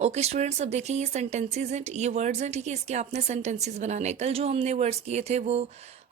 Okay students, अब देखिए ये सेंटेंसेस हैं, ये वर्ड्स हैं, ठीक है। इसके आपने सेंटेंसेस बनाने हैं। कल जो हमने वर्ड्स किए थे वो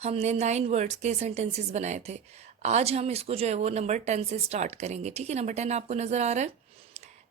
हमने 9 वर्ड्स के सेंटेंसेस बनाए थे। आज हम इसको जो है वो नंबर 10 से स्टार्ट करेंगे, ठीक है। नंबर 10 आपको नज़र आ रहा है,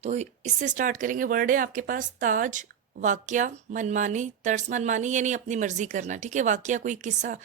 तो इससे स्टार्ट करेंगे। वर्ड है आपके पास ताज, वाक्या, मनमानी, तर्स। मनमानी यानी अपनी मर्जी करना, ठीक है। वाक्या कोई किस्सा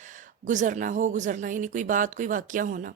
गुजरना हो, गुजरना यानी कोई बात, कोई वाक्या होना।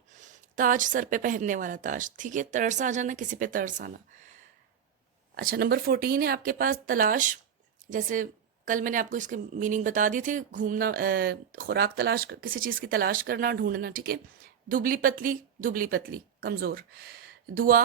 ताज सर पे पहनने वाला ताज, ठीक है। तरस आ जाना, किसी पे तरस आना। अच्छा, नंबर 14 है आपके पास तलाश। जैसे कल मैंने आपको इसके मीनिंग बता दिए थे, घूमना, खुराक तलाश, किसी चीज़ की तलाश करना, ढूंढना, ठीक है। दुबली पतली कमज़ोर। दुआ,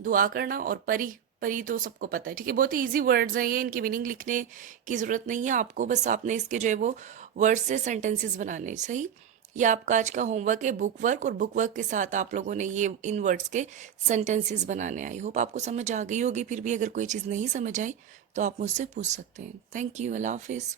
दुआ करना। और परी, परी तो सबको पता है, ठीक है। बहुत ही ईजी वर्ड्स हैं ये, इनकी मीनिंग लिखने की ज़रूरत नहीं है आपको, बस आपने इसके जो है वो वर्ड्स से सेंटेंसेस बनाने, सही। ये आपका आज का होमवर्क है, बुक वर्क। और बुक वर्क के साथ आप लोगों ने ये इन वर्ड्स के सेंटेंसेस बनाने। आई होप आपको समझ आ गई होगी। फिर भी अगर कोई चीज़ नहीं समझ आई तो आप मुझसे पूछ सकते हैं। थैंक यू, अल्लाह हाफिज़।